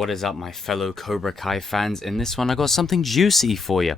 What is up, my fellow Cobra Kai fans? In this one, I got something juicy for you.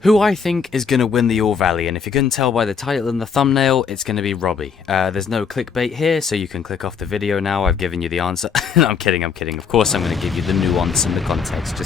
Who I think is going to win the All Valley, and if you couldn't tell by the title and the thumbnail, it's going to be Robbie. There's no clickbait here, so you can click off the video now. I've given you the answer. I'm kidding. Of course, I'm going to give you the nuance and the context.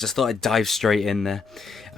Just thought I'd dive straight in there.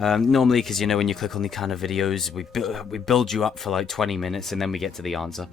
Normally, because you know, when you click on the kind of videos, we build you up for like 20 minutes, and then we get to the answer.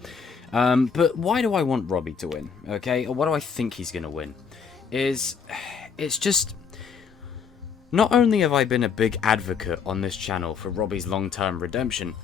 But why do I want Robbie to win? Okay, or what do I think he's going to win? It's just... Not only have I been a big advocate on this channel for Robbie's long-term redemption,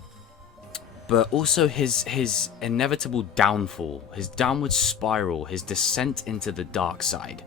but also his inevitable downfall, his downward spiral, his descent into the dark side.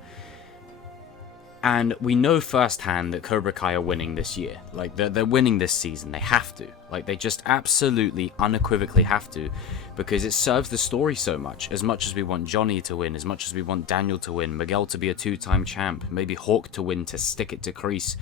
And we know firsthand that Cobra Kai are winning this year. Like, they're winning this season. They have to. Like, they just absolutely, unequivocally have to. Because it serves the story so much. As much as we want Johnny to win, as much as we want Daniel to win, Miguel to be a two-time champ, maybe Hawk to win to stick it to Kreese,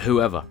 whoever.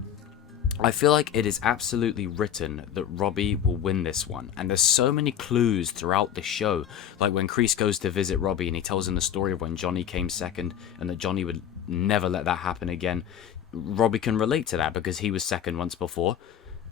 I feel like it is absolutely written that Robbie will win this one. And there's so many clues throughout the show. Like when Kreese goes to visit Robbie and he tells him the story of when Johnny came second and that Johnny would never let that happen again. Robbie can relate to that because he was second once before.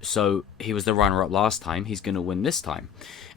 So he was the runner-up last time. He's going to win this time.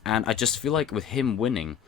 And I just feel like with him winning,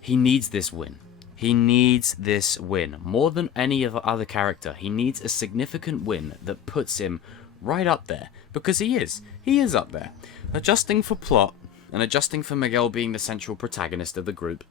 he needs this win. He needs this win. More than any other character, he needs a significant win that puts him right up there. Because he is. He is up there. Adjusting for plot and adjusting for Miguel being the central protagonist of the group,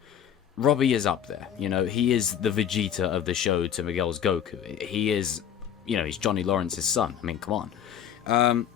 Robbie is up there. You know, he is the Vegeta of the show to Miguel's Goku. He is, you know, he's Johnny Lawrence's son. I mean, come on.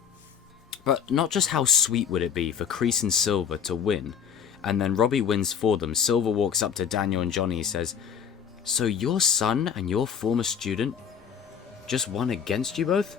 But not just how sweet would it be for Kreese and Silver to win, and then Robbie wins for them. Silver walks up to Daniel and Johnny and says, "So your son and your former student just won against you both?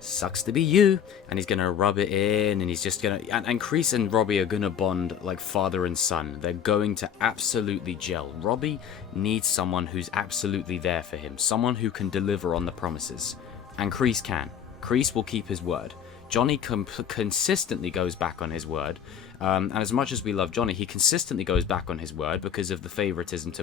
Sucks to be you." And he's gonna rub it in, and he's just gonna... And Kreese and Robbie are gonna bond like father and son. They're going to absolutely gel. Robbie needs someone who's absolutely there for him. Someone who can deliver on the promises. And Kreese can. Kreese will keep his word. Johnny consistently goes back on his word. And as much as we love Johnny, he consistently goes back on his word because of the favoritism to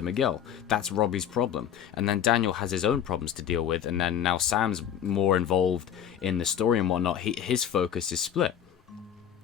Miguel. That's Robbie's problem. And then Daniel has his own problems to deal with. And then now Sam's more involved in the story and whatnot. His focus is split.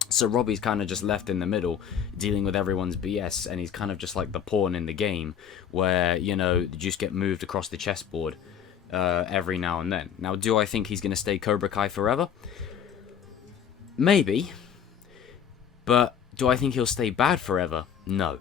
So Robbie's kind of just left in the middle, dealing with everyone's BS. And he's kind of just like the pawn in the game where, you know, you just get moved across the chessboard every now and then. Now, do I think he's going to stay Cobra Kai forever? Maybe, but do I think he'll stay bad forever? No.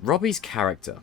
Robbie's character.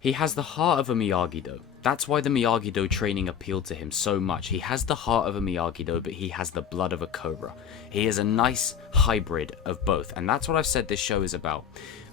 He has the heart of a Miyagi-Do. That's why the Miyagi-Do training appealed to him so much. He has the heart of a Miyagi-Do, but he has the blood of a Cobra. He is a nice hybrid of both, and that's what I've said this show is about.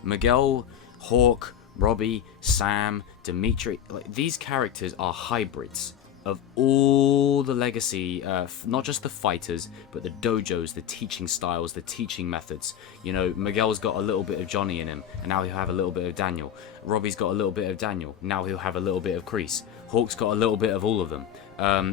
Miguel, Hawk, Robbie, Sam, Dimitri, like, these characters are hybrids of all the legacy, not just the fighters, but the dojos, the teaching styles, the teaching methods. You know, Miguel's got a little bit of Johnny in him, and now he'll have a little bit of Daniel. Robbie's got a little bit of Daniel, now he'll have a little bit of Kreese. Hawk's got a little bit of all of them.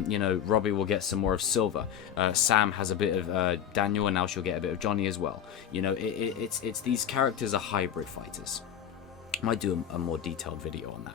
You know, Robbie will get some more of Silver. Sam has a bit of Daniel, and now she'll get a bit of Johnny as well. You know, it's these characters are hybrid fighters. I might do a more detailed video on that.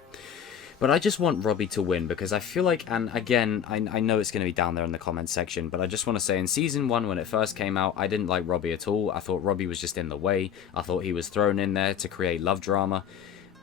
But I just want Robbie to win because I feel like, and again, I know it's going to be down there in the comments section, but I just want to say in Season 1 when it first came out, I didn't like Robbie at all. I thought Robbie was just in the way. I thought he was thrown in there to create love drama.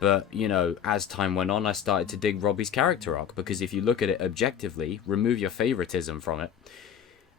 But, you know, as time went on, I started to dig Robbie's character arc because if you look at it objectively, remove your favoritism from it,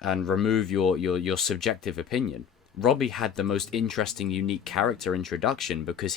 and remove your subjective opinion, Robbie had the most interesting, unique character introduction because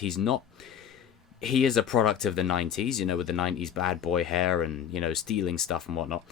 he is a product of the 90s, you know, with the 90s bad boy hair and, you know, stealing stuff and whatnot.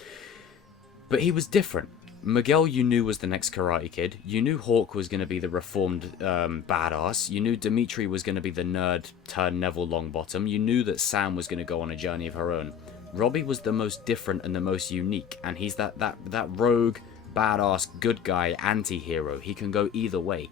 But he was different. Miguel, you knew, was the next Karate Kid. You knew Hawk was going to be the reformed badass. You knew Dimitri was going to be the nerd turned Neville Longbottom. You knew that Sam was going to go on a journey of her own. Robbie was the most different and the most unique. And he's that rogue, badass, good guy, anti-hero. He can go either way.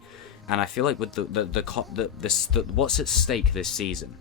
And I feel like with the what's at stake this season,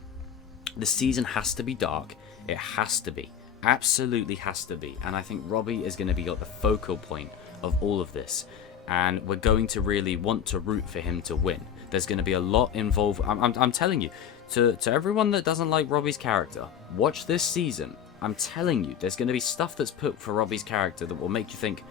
the season has to be dark. It has to be. Absolutely has to be. And I think Robbie is going to be at the focal point of all of this. And we're going to really want to root for him to win. There's going to be a lot involved. I'm telling you, to everyone that doesn't like Robbie's character, watch this season. I'm telling you, there's going to be stuff that's put for Robbie's character that will make you think,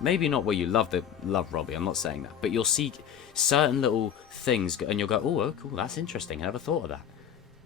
maybe not where you love Robbie, I'm not saying that, but you'll see certain little things and you'll go, oh, cool, that's interesting, I never thought of that.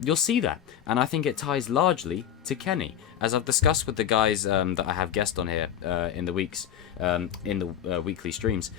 You'll see that, and I think it ties largely to Kenny, as I've discussed with the guys that I have guest on here in the weekly streams.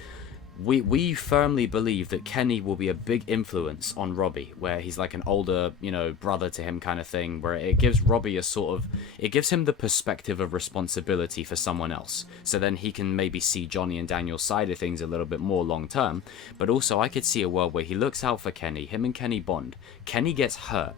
We firmly believe that Kenny will be a big influence on Robbie, where he's like an older, brother to him kind of thing, where it gives Robbie it gives him the perspective of responsibility for someone else. So then he can maybe see Johnny and Daniel's side of things a little bit more long term. But also I could see a world where he looks out for Kenny, him and Kenny bond. Kenny gets hurt,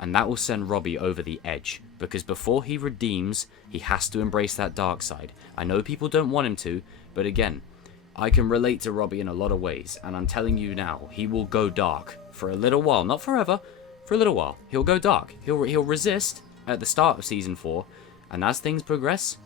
and that will send Robbie over the edge, because before he redeems, he has to embrace that dark side. I know people don't want him to, but again, I can relate to Robbie in a lot of ways, and I'm telling you now, he will go dark for a little while. Not forever, for a little while. He'll go dark. He'll resist at the start of Season 4, and as things progress,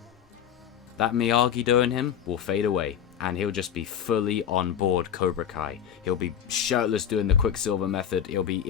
that Miyagi-Do in him will fade away, and he'll just be fully on board Cobra Kai. He'll be shirtless doing the Quicksilver method. He'll be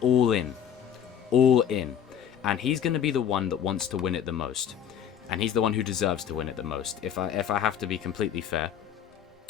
all in. All in. And he's going to be the one that wants to win it the most. And he's the one who deserves to win it the most, if I have to be completely fair.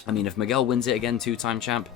I mean, if Miguel wins it again, 2-time champ,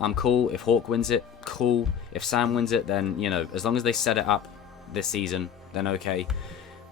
I'm cool. If Hawk wins it, cool. If Sam wins it, then, as long as they set it up this season, then okay.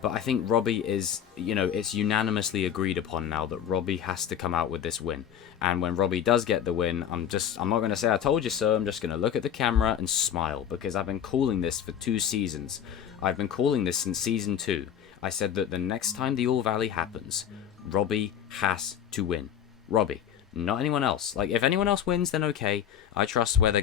But I think Robbie is, it's unanimously agreed upon now that Robbie has to come out with this win. And when Robbie does get the win, I'm not going to say I told you so. I'm just going to look at the camera and smile, because I've been calling this for 2 seasons. I've been calling this since Season 2. I said that the next time the All Valley happens, Robbie has to win. Robbie, not anyone else. Like, if anyone else wins, then okay. I trust where they're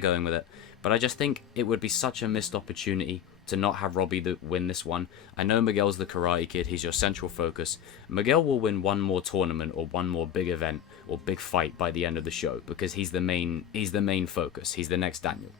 going with it. But I just think it would be such a missed opportunity to not have Robbie win this one. I know Miguel's the Karate Kid. He's your central focus. Miguel will win one more tournament or one more big event or big fight by the end of the show, because he's the main focus. He's the next Daniel.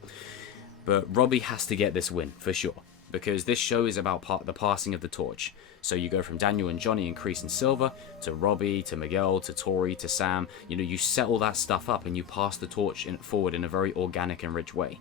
But Robbie has to get this win, for sure. Because this show is about the passing of the torch. So you go from Daniel and Johnny and Kreese and Silver, to Robbie, to Miguel, to Tory, to Sam. You set all that stuff up and you pass the torch forward in a very organic and rich way.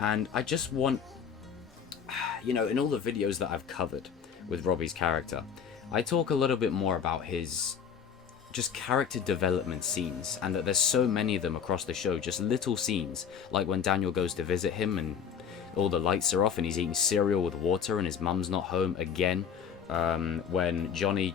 And I just want, in all the videos that I've covered with Robbie's character, I talk a little bit more about his just character development scenes, and that there's so many of them across the show, just little scenes, like when Daniel goes to visit him and all the lights are off and he's eating cereal with water and his mum's not home again. When Johnny,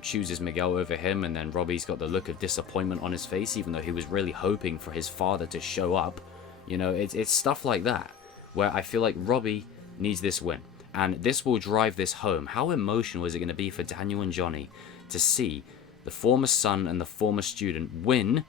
chooses Miguel over him, and then Robbie's got the look of disappointment on his face, even though he was really hoping for his father to show up. It's stuff like that, where I feel like Robbie needs this win. And this will drive this home. How emotional is it going to be for Daniel and Johnny to see the former son and the former student win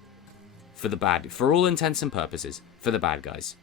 for all intents and purposes, for the bad guys?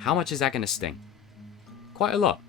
How much is that going to sting? Quite a lot.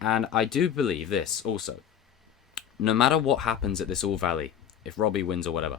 And I do believe this also. No matter what happens at this All Valley, if Robbie wins or whatever,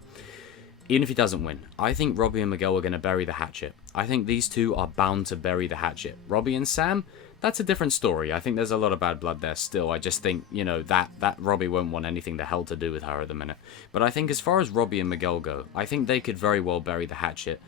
even if he doesn't win, I think Robbie and Miguel are going to bury the hatchet. I think these two are bound to bury the hatchet. Robbie and Sam, that's a different story. I think there's a lot of bad blood there still. I just think, that Robbie won't want anything the hell to do with her at the minute. But I think as far as Robbie and Miguel go, I think they could very well bury the hatchet.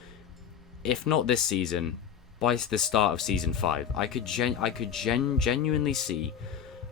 If not this season, by the start of Season 5. I could genuinely see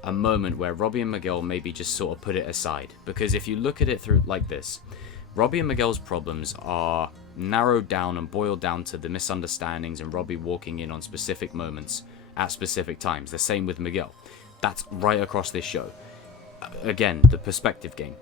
a moment where Robbie and Miguel maybe just sort of put it aside. Because if you look at it through like this, Robbie and Miguel's problems are narrowed down and boiled down to the misunderstandings and Robbie walking in on specific moments at specific times. The same with Miguel. That's right across this show. Again, the perspective game.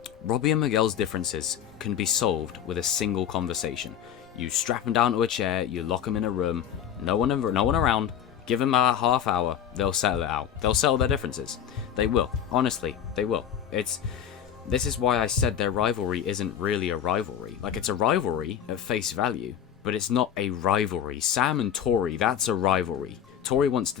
Robbie and Miguel's differences can be solved with a single conversation. You strap them down to a chair, you lock them in a room, no one around, give them a half hour, they'll settle it out. They'll settle their differences. They will. Honestly, they will. This is why I said their rivalry isn't really a rivalry. Like, it's a rivalry at face value, but it's not a rivalry. Sam and Tory, that's a rivalry. Tory wants to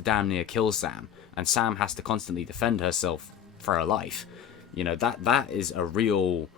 damn near kill Sam, and Sam has to constantly defend herself for her life. That is a real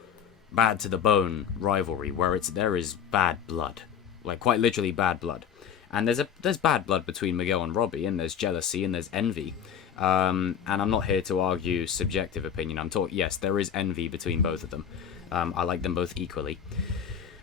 bad to the bone rivalry, where there is bad blood. Like, quite literally bad blood. And there's bad blood between Miguel and Robbie, and there's jealousy, and there's envy. And I'm not here to argue subjective opinion. Yes, there is envy between both of them. I like them both equally.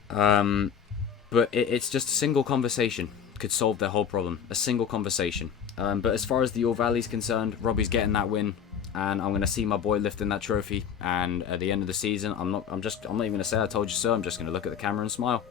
But it's just a single conversation could solve their whole problem. A single conversation. But as far as the All Valley's concerned, Robbie's getting that win, and I'm gonna see my boy lifting that trophy. And at the end of the season, I'm not even gonna say I told you so. I'm just gonna look at the camera and smile,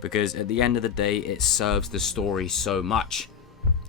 because at the end of the day, it serves the story so much.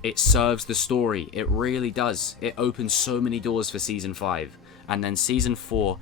It serves the story. It really does. It opens so many doors for Season 5. And then Season 4,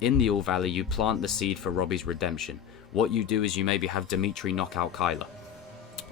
in the All Valley, you plant the seed for Robbie's redemption. What you do is you maybe have Dimitri knock out Kyler.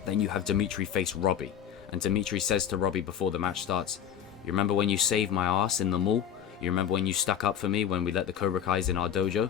Then you have Dimitri face Robbie. And Dimitri says to Robbie before the match starts, "You remember when you saved my ass in the mall? You remember when you stuck up for me when we let the Cobra Kais in our dojo?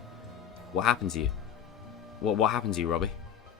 What happened to you? What happened to you, Robbie?"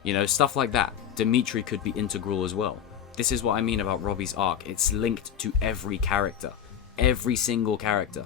You know, stuff like that. Dimitri could be integral as well. This is what I mean about Robbie's arc. It's linked to every character. Every single character.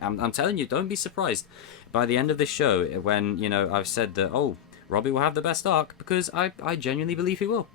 I'm telling you, don't be surprised by the end of this show when, you know, I've said that, oh, Robbie will have the best arc, because I genuinely believe he will.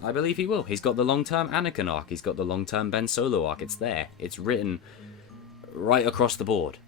I believe he will. He's got the long-term Anakin arc. He's got the long-term Ben Solo arc. It's there. It's written right across the board.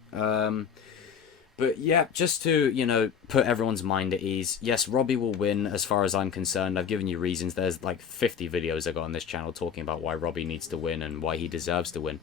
But yeah, just to, you know, put everyone's mind at ease, yes, Robbie will win as far as I'm concerned. I've given you reasons. There's like 50 videos I got on this channel talking about why Robbie needs to win and why he deserves to win.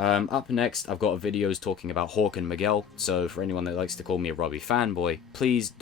Up next, I've got videos talking about Hawk and Miguel. So for anyone that likes to call me a Robbie fanboy, please,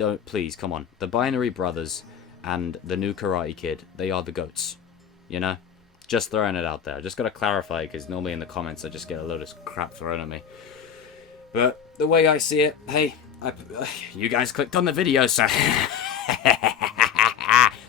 come on. The Binary Brothers and the new Karate Kid, they are the GOATs, you know? Just throwing it out there. Just got to clarify, because normally in the comments I just get a load of crap thrown at me. But the way I see it, hey, you guys clicked on the video, so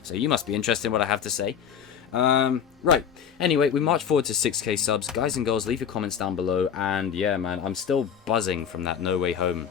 so you must be interested in what I have to say. Right. Anyway, we march forward to 6K subs. Guys and girls, leave your comments down below. And yeah, man, I'm still buzzing from that No Way Home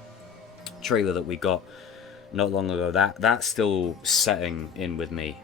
trailer that we got not long ago. That's still setting in with me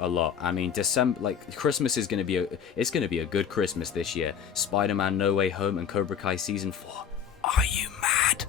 a lot. I mean, December, like, Christmas is gonna be a good Christmas this year. Spider-Man No Way Home and Cobra Kai Season 4. Are you mad?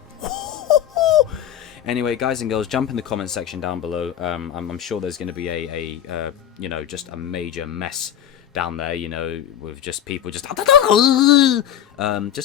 Anyway, guys and girls, jump in the comment section down below. I'm sure there's going to be you know, just a major mess down there, you know, with just people just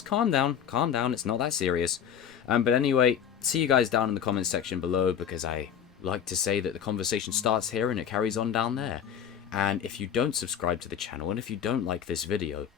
calm down. It's not that serious. But anyway, see you guys down in the comment section below, because I like to say that the conversation starts here and it carries on down there. And if you don't subscribe to the channel, and if you don't like this video,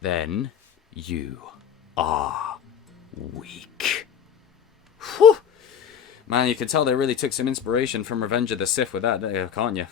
then you are weak. Whew. Man, you can tell they really took some inspiration from Revenge of the Sith with that, can't you?